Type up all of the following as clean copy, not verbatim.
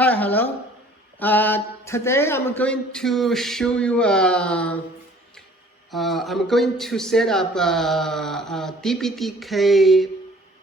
Hi, hello. Today I'm going to show you. I'm going to set up a DPDK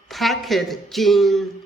Pktgen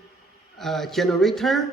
generator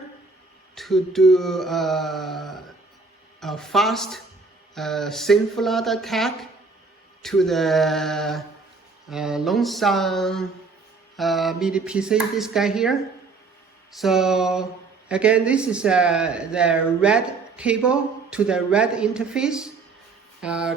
to do a fast SYN flood attack to the lonesome mini PC. This guy here. So again, this is the red cable to the red interface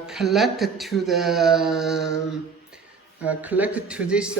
connected to this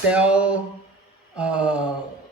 Dell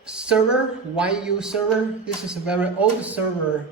server, YU server. This is a very old server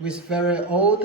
with very old,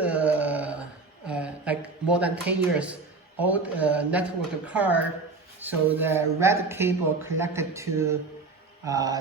like more than 10 years old network card. So the red cable connected to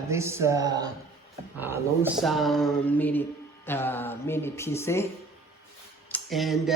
this lonesome mini PC, and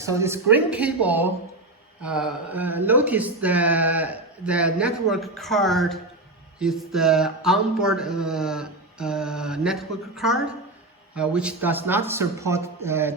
so this green cable. Notice the network card is the onboard network card, which does not support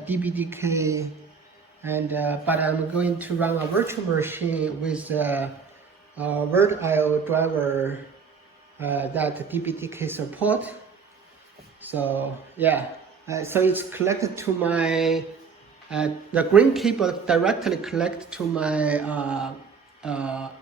DPDK, and but I'm going to run a virtual machine with workaround driver that DPDK support. So yeah, so it's connected to my the green cable directly connected to my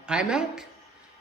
iMac.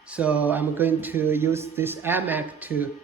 So I'm going to use this iMac to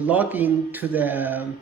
log in to the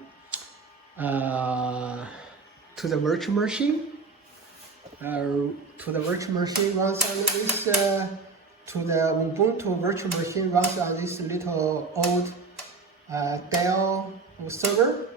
virtual machine. To the virtual machine runs on this. To the Ubuntu virtual machine runs on this little old Dell server.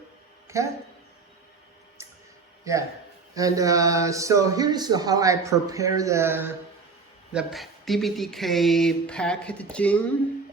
Okay. Yeah, and so here is how I prepare the DPDK Pktgen.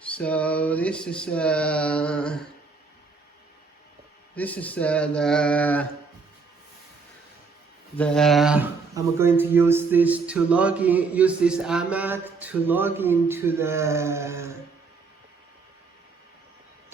So this is I'm going to use this to log in. Use this iMac to log into the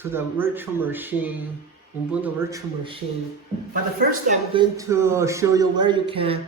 virtual machine, Ubuntu virtual machine. But first, I'm going to show you where you can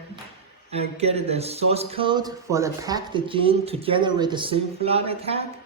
get the source code for the Pktgen to generate the SYN flood attack.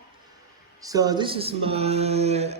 So this is my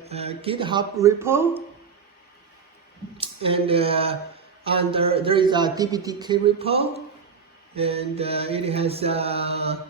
GitHub repo, and there is a DPDK repo, and it has a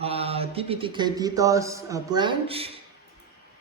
DPDK DDoS branch,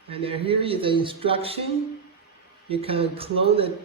and here is the instruction. You can clone the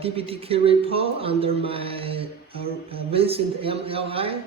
DPDK repo under my Vincent MLI,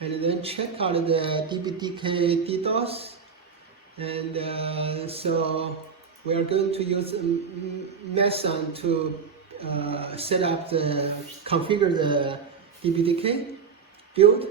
and then check out the DPDK DDoS, and so we are going to use Meson to configure the DPDK build,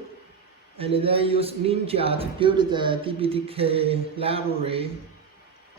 and then use Ninja to build the DPDK library.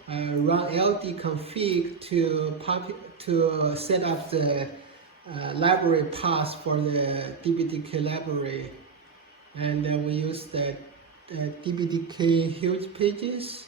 Run ldconfig to set up the library path for the DPDK library, and we use the DPDK huge pages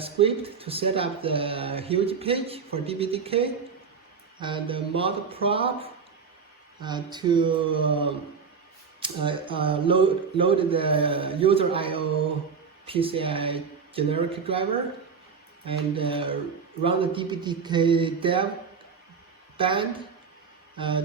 script to set up the huge page for DPDK, and the mod prop to load the user IO PCI generic driver, and run the DPDK dev band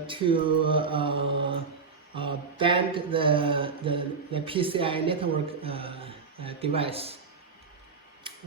to band the PCI network device.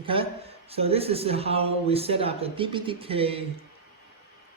Okay, so this is how we set up the DPDK,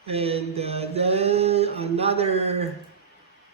and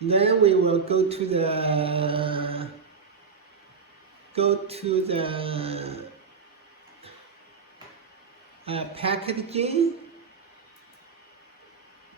then we will go to the Pktgen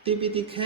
DPDK,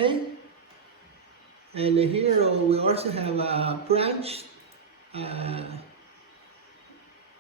and here we also have a branch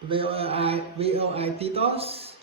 VOI DDoS,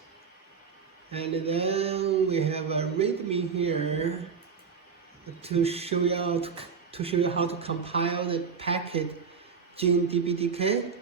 and then we have a README here to show you how to compile the Pktgen DPDK.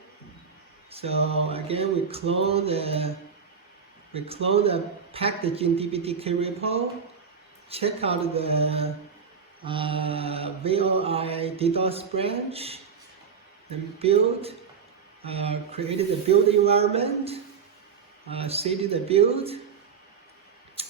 So again, we clone the we clone the Pktgen DPDK repo, check out the VOI DDoS branch, then build, created the build environment, seeded the build,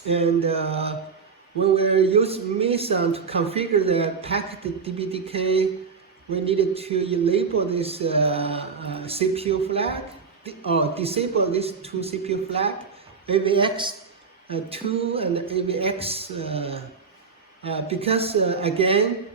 and when we use SYN to configure the Pktgen, we needed to enable this CPU flag, or disable these two CPU flag, AVX2 and AVX, because again,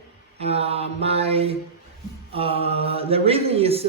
the reason is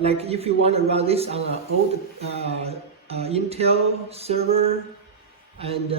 like if you want to run this on an old Intel server, and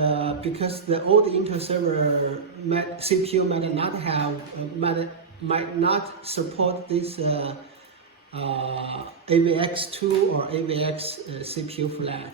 because the old Intel server CPU might not support this AVX2 or AVX CPU flag.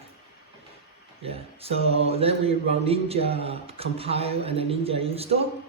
Yeah, so then we run Ninja compile and Ninja install.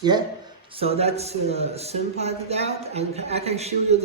Yeah, so that's simple as that, and I can show you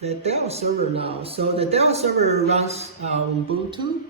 the Dell server now. So the Dell server runs Ubuntu,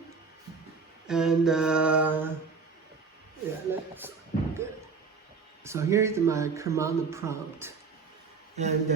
and yeah, let's good. So here is my command prompt, and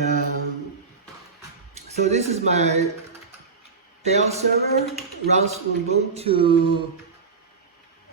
so this is my Dell server, runs Ubuntu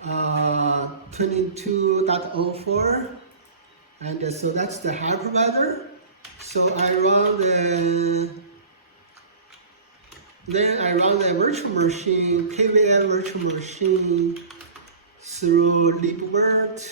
22.04, and so that's the hypervisor. So I run the virtual machine, KVM virtual machine through libvirt.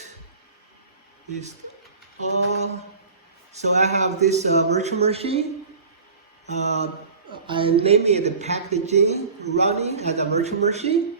Is all. So I have this virtual machine. I name it Pktgen, running as a virtual machine.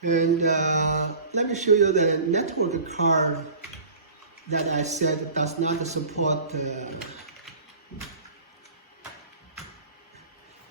And let me show you the network card that I said does not support.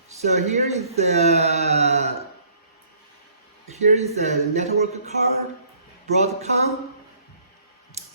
So here is the network card, Broadcom,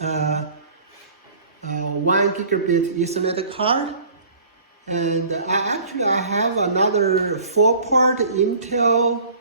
1 gigabit Ethernet card. And I have another 4-port Intel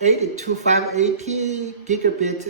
82580 gigabit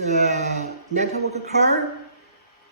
network card.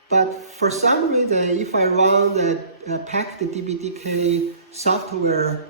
But for some reason, if I run the Pktgen software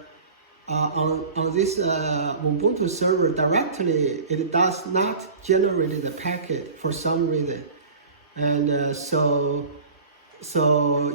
on this Ubuntu server directly, it does not generate the packet for some reason. And so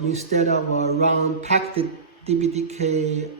instead of run Pktgen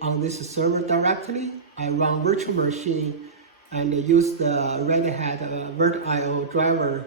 on this server directly, I run virtual machine and use the Red Hat VirtIO driver,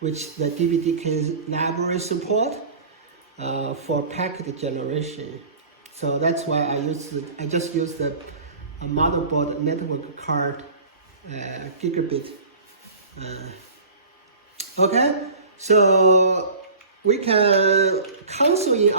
which the DPDK library support for packet generation. So that's why I just use the motherboard network card gigabit. Okay, so we can console in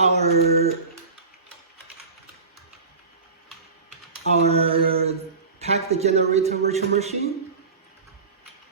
our packet generator virtual machine.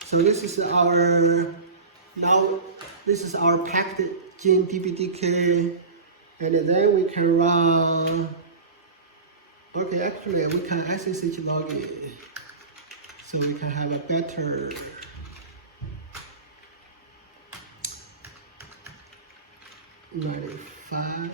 So this is our Pktgen DPDK, and then we can run. Okay, actually we can SSH login, so we can have a better. $95.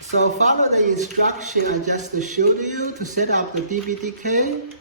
So follow the instruction I just showed you to set up the DPDK.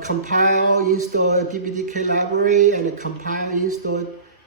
Compile, install DPDK library, and compile, install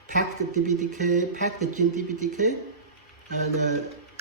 Pktgen DPDK, and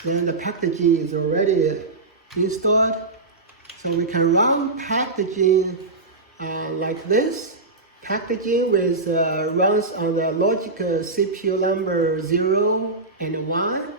then the Pktgen is already installed. So we can run Pktgen like this. Pktgen with runs on the logic CPU number 0 and 1,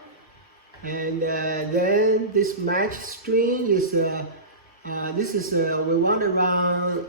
and then this match string is we want to run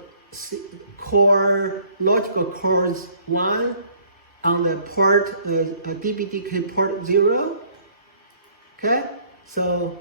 logical cores 1 on the port DPDK port 0. Okay, so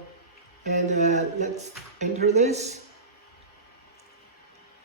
and let's enter this.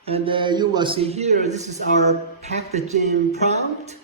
And you will see here, this is our Pktgen prompt,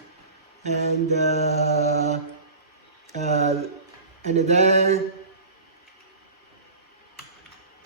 and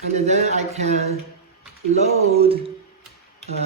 then I can load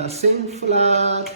SYN flood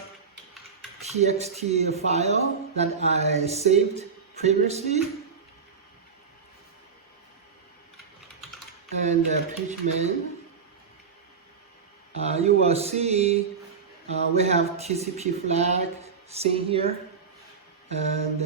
txt file that I saved previously, and page main. You will see we have TCP flag SYN here, and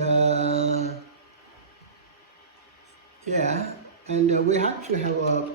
yeah, and we actually have a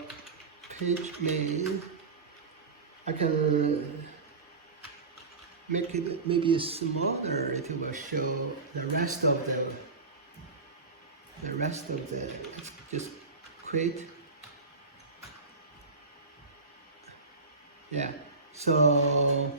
page main. I can make it maybe smaller. It will show the rest of the. Let's just quit. Yeah. So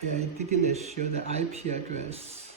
yeah, it didn't show the IP address.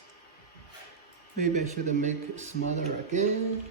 Maybe I should make it smaller again.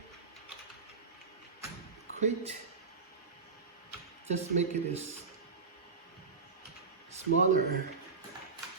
Quit. Just make it smaller,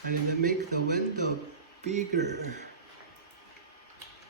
and then make the window bigger.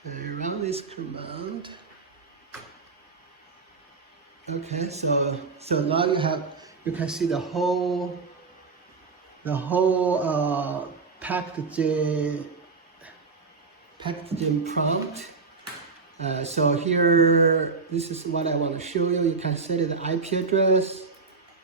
And run this command. Okay, so now you can see the whole Pktgen prompt. So here, this is what I want to show you. You can set the IP address,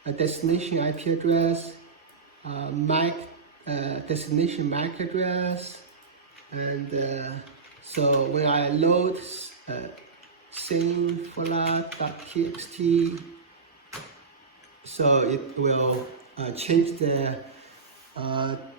a destination IP address, destination MAC address, and so when I load SYN flood.txt, so it will change the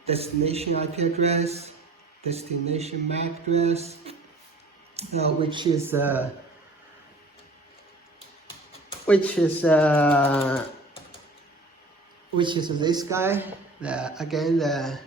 destination IP address, destination MAC address, which is this guy. Again, the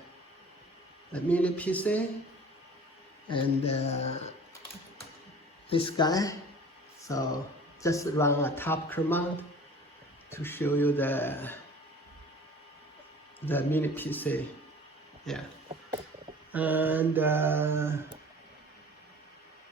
mini PC, and this guy. So just run a top command to show you the mini PC. Yeah, and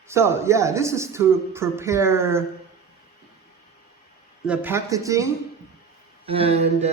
so yeah, this is to prepare the Pktgen. And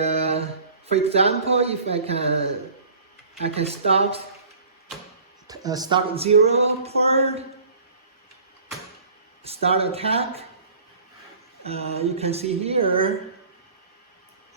for example, if I can start 0 port, start attack. You can see here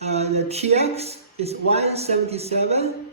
the TX is 177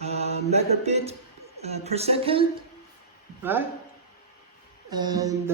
megabit per second, right? And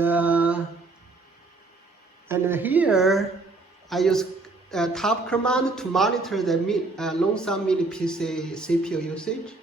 here I use top command to monitor the lonesome mini PC CPU usage,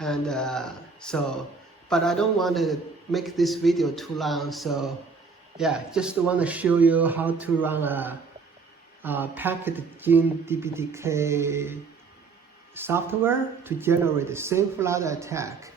and but I don't want to make this video too long, so yeah, just want to show you how to run a Pktgen DPDK software to generate a SYN flood attack.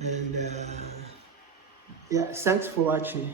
And yeah, thanks for watching.